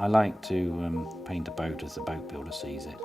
I like to paint a boat as the boat builder sees it.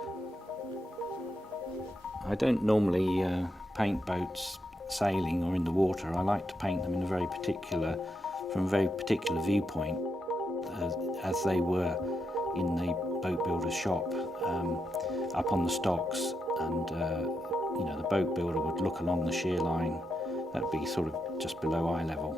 I don't normally paint boats sailing or in the water. I like to paint them in from a very particular viewpoint, as they were in the boat builder's shop, up on the stocks, and the boat builder would look along the shear line. That'd be sort of just below eye level.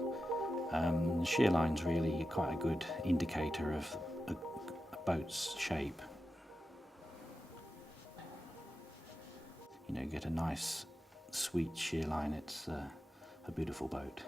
The shear line's really quite a good indicator of a boat's shape. Get a nice, sweet shear line. It's a beautiful boat.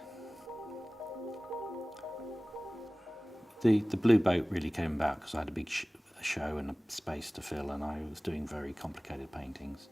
The blue boat really came about because I had a big show and a space to fill, and I was doing very complicated paintings,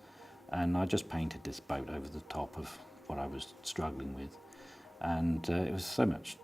and I just painted this boat over the top of what I was struggling with, and it was so much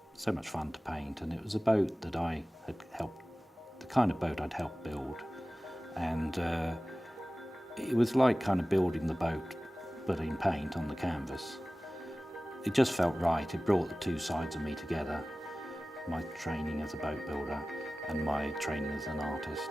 fun to paint. And it was a boat that I had helped, the kind of boat I'd helped build, and it was like kind of building the boat but in paint on the canvas. It just felt right. It brought the two sides of me together, my training as a boat builder and my training as an artist,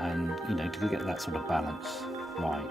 and to get that sort of balance right,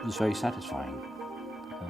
it was very satisfying.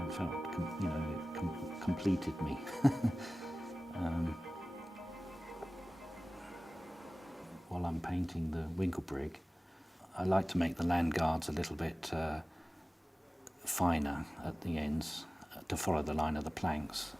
It felt it completed me. While I'm painting the winkle brig, I like to make the land guards a little bit finer at the ends to follow the line of the planks.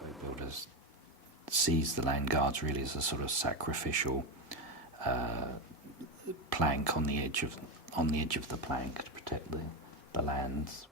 Boat builders sees the land guards really as a sort of sacrificial plank on the edge of the plank to protect the lands.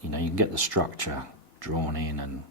You can get the structure drawn in and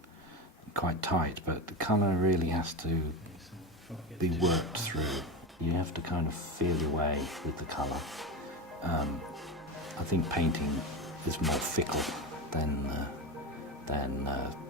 quite tight, but the colour really has to be worked through. You have to kind of feel your way with the colour. I think painting is more fickle than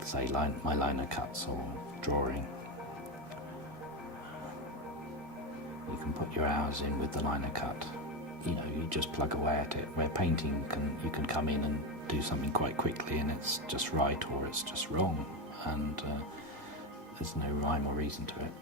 say my liner cuts or drawing. You can put your hours in with the liner cut. You just plug away at it. Where painting you can come in and do something quite quickly, and it's just right or it's just wrong, and there's no rhyme or reason to it.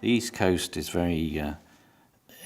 The East Coast is very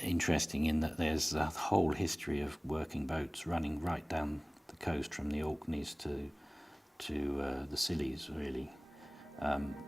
interesting in that there's a whole history of working boats running right down the coast from the Orkneys to the Scillies, really.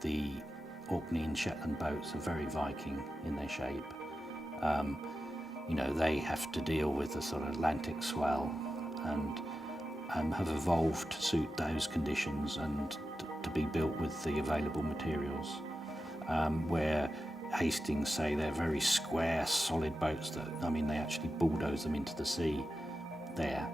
The Orkney and Shetland boats are very Viking in their shape. They have to deal with the sort of Atlantic swell and have evolved to suit those conditions and to be built with the available materials. Where Hastings say they're very square, solid boats that, they actually bulldoze them into the sea there,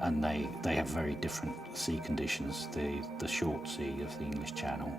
and they have very different sea conditions, the short sea of the English Channel.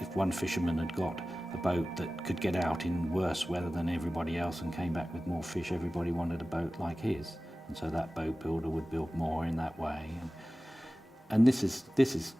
If one fisherman had got a boat that could get out in worse weather than everybody else and came back with more fish, everybody wanted a boat like his, and so that boat builder would build more in that way. And this is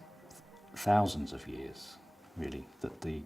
thousands of years, really, that the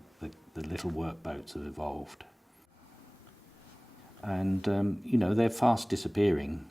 little work boats have evolved. And they're fast disappearing,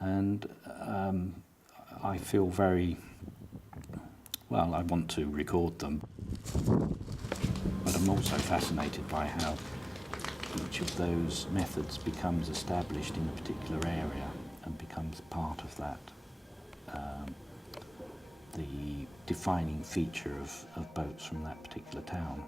and I feel very well. I want to record them, but I'm also fascinated by how each of those methods becomes established in a particular area and becomes part of that, the defining feature of boats from that particular town.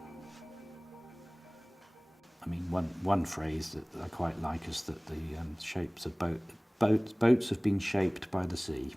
One phrase that I quite like is that the shapes of boats have been shaped by the sea,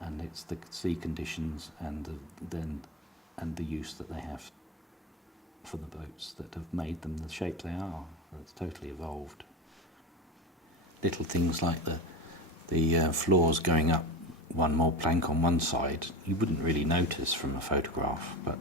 and it's the sea conditions and the use that they have for the boats that have made them the shape they are. It's totally evolved. Little things like the floors going up one more plank on one side, you wouldn't really notice from a photograph, but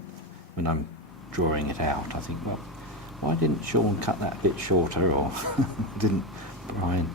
when I'm drawing it out, I think, well, why didn't Sean cut that a bit shorter, or didn't Brian,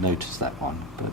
notice that one? But,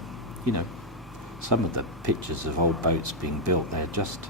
some of the pictures of old boats being built, they're just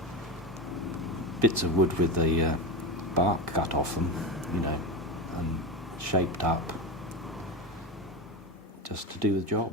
bits of wood with the bark cut off them, and shaped up just to do the job.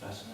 Fascinating.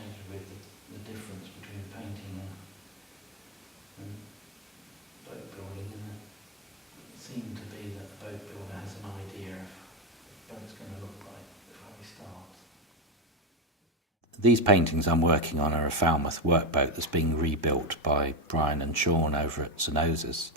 These paintings I'm working on are a Falmouth workboat that's being rebuilt by Brian and Sean over at St Osy's.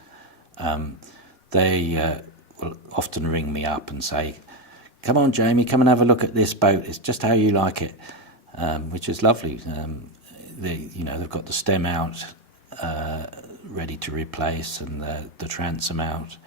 They will often ring me up and say, "Come on, Jamie, come and have a look at this boat. It's just how you like it," which is lovely. They've got the stem out ready to replace, and the transom out,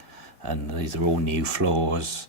and these are all new floors.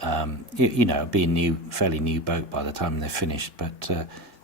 It'll be a fairly new boat by the time they're finished. But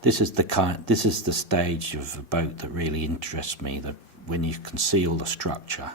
this is the stage of a boat that really interests me. That when you can see all the structure,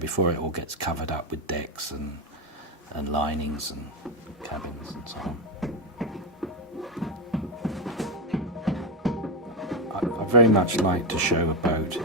before it all gets covered up with decks and linings and cabins and so on. I very much like to show a boat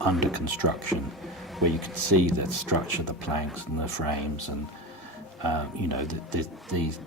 under construction, where you can see the structure, the planks and the frames, and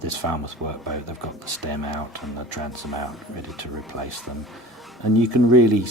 this Falmouth workboat, they've got the stem out and the transom out ready to replace them, and you can really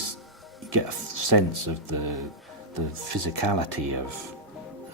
get a sense of the physicality of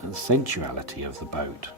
the sensuality of the boat.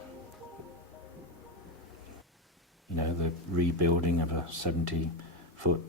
The rebuilding of a 70-foot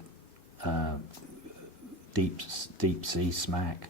deep sea smack.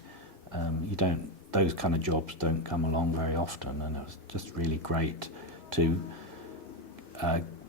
Those kind of jobs don't come along very often, and it was just really great to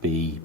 be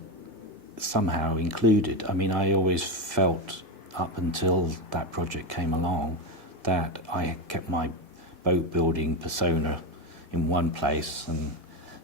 somehow included. I mean, I always felt up until that project came along that I kept my boat building persona in one place and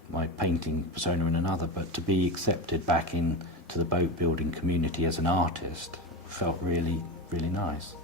my painting persona in another, but to be accepted back into the boat building community as an artist felt really, really nice.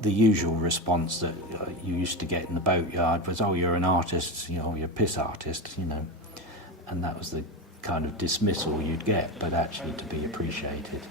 The usual response that you used to get in the boatyard was, "Oh, you're an artist, you're a piss artist," and that was the kind of dismissal you'd get. But actually to be appreciated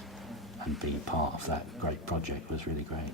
and be part of that great project was really great.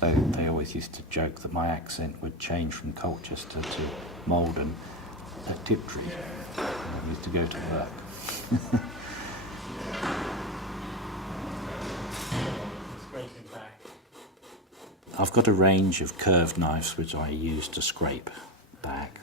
They always used to joke that my accent would change from Colchester to Malden at Tiptree. I used to go to work. I've got a range of curved knives which I use to scrape back.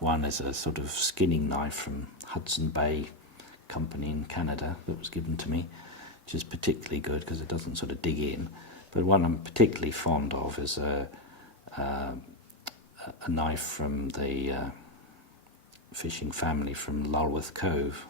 One is a sort of skinning knife from Hudson Bay Company in Canada that was given to me, which is particularly good because it doesn't sort of dig in. But one I'm particularly fond of is a knife from the fishing family from Lulworth Cove.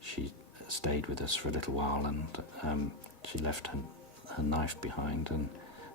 She stayed with us for a little while, and she left her knife behind, and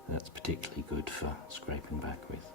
that's particularly good for scraping back with.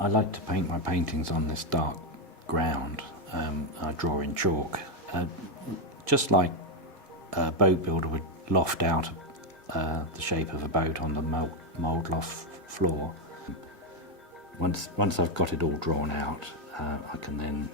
I like to paint my paintings on this dark ground. I draw in chalk, just like a boat builder would loft out the shape of a boat on the mould loft floor. Once I've got it all drawn out, I can then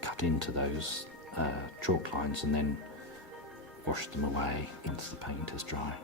cut into those chalk lines and then wash them away once the paint is dry.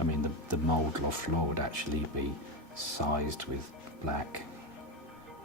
I mean, the mould loft floor would actually be sized with black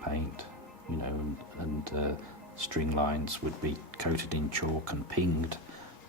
paint, and string lines would be coated in chalk and pinged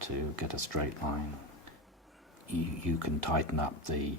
to get a straight line. You can tighten up the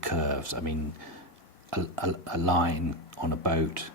curves. I mean, a line on a boat,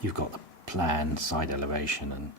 you've got the plan, side elevation,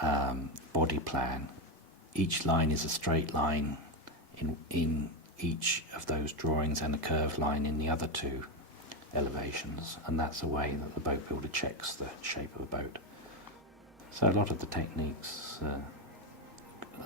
and body plan. Each line is a straight line in each of those drawings, and a curved line in the other two elevations, and that's the way that the boat builder checks the shape of a boat. So a lot of the techniques,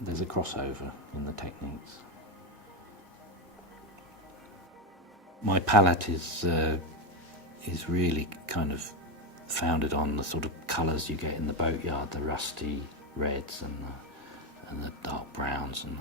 there's a crossover in the techniques. My palette is really kind of founded on the sort of colours you get in the boatyard, the rusty reds and the dark browns, and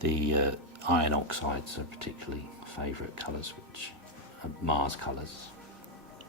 the iron oxides are particularly favourite colours, which are Mars colours.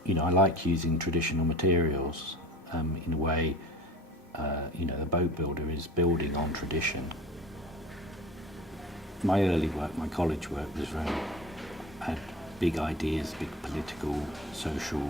I like using traditional materials in a way. The boat builder is building on tradition. My early work, my college work, had big ideas, big political, social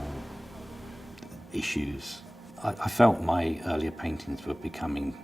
issues. I felt my earlier paintings were becoming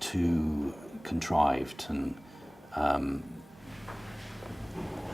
too contrived and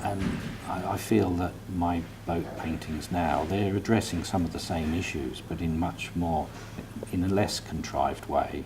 And I feel that my boat paintings now, they're addressing some of the same issues, but in a less contrived way.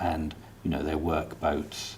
And, you know, they're work boats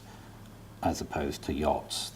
as opposed to yachts.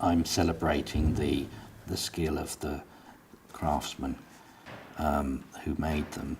I'm celebrating the skill of the craftsman who made them.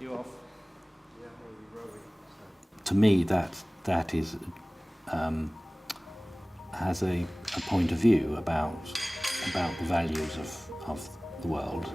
You off? To me, that is has a point of view about the values of the world.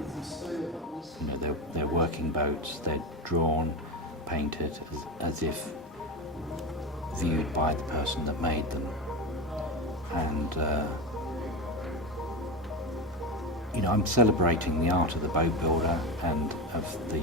You know, they're working boats. They're drawn, painted as if viewed by the person that made them, and you know, I'm celebrating the art of the boat builder and of the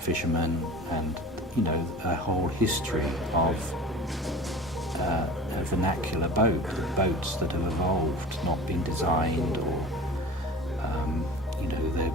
fisherman, and you know, a whole history of a vernacular boats that have evolved, not been designed, or you know, they're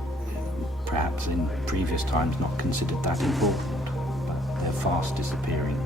perhaps in previous times not considered that important, but they're fast disappearing.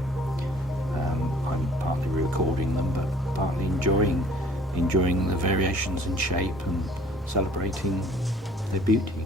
I'm partly recording them, but partly enjoying the variations in shape and celebrating their beauty.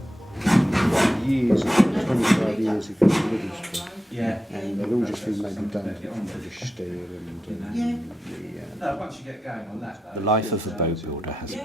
Years, 25 years ago in Middlesbrough, Yeah. and they've all just been made redundant from British Steel and No, once you get going on that, The life of a boat builder has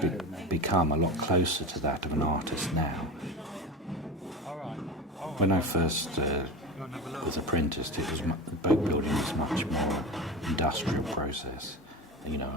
become a lot closer to that of an artist now. When I first was apprenticed, boat building was much more industrial process. You know,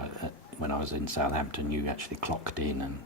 when I was in Southampton, you actually clocked in, and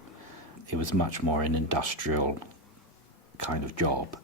it was much more an industrial kind of job.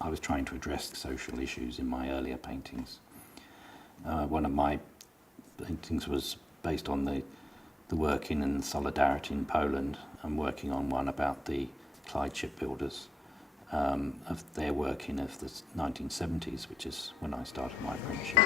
I was trying to address social issues in my earlier paintings. One of my paintings was based on the working and solidarity in Poland. I'm working on one about the Clyde shipbuilders, of their working of the 1970s, which is when I started my apprenticeship.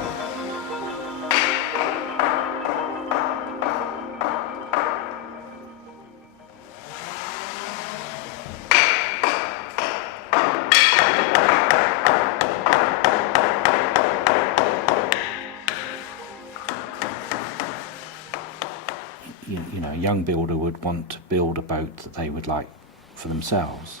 You know, a young builder would want to build a boat that they would like for themselves,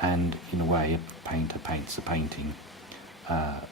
and in a way, a painter paints a painting that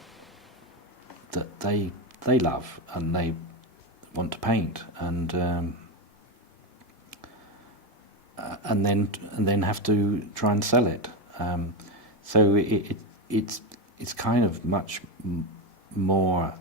they love and they want to paint, and then have to try and sell it. So it's kind of much more.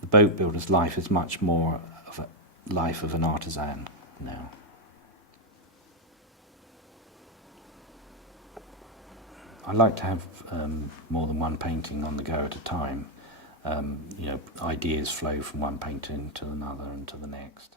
The boat builder's life is much more of a life of an artisan now. I like to have more than one painting on the go at a time. You know, ideas flow from one painting to another and to the next.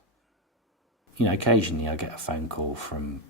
You know, occasionally I get a phone call from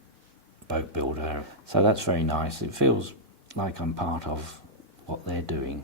a boat builder, so that's very nice. It feels like I'm part of what they're doing.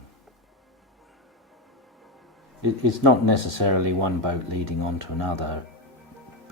It's not necessarily one boat leading on to another,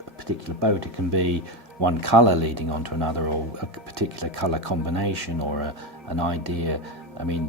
a particular boat. It can be one colour leading on to another, or a particular colour combination, or an idea. I mean,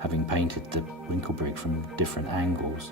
having painted the wrinkle brig from different angles,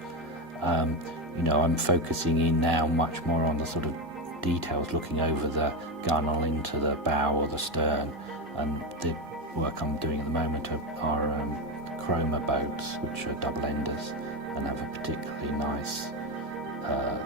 you know, I'm focusing in now much more on the sort of details, looking over the gunwale into the bow or the stern. And the work I'm doing at the moment are chroma boats, which are double enders and have a particularly nice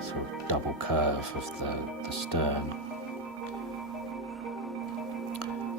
sort of double curve of the stern.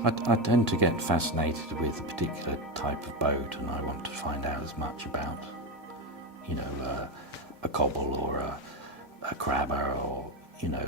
I tend to get fascinated with a particular type of boat, and I want to find out as much about, you know, a cobble or a crabber, or you know,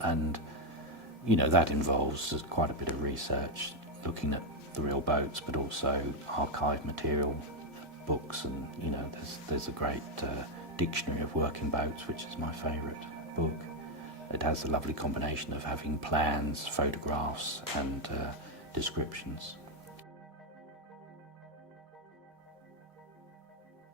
and you know, that involves quite a bit of research, looking at the real boats, but also archive material, books, and you know, there's a great dictionary of working boats, which is my favourite book. It has a lovely combination of having plans, photographs, and descriptions.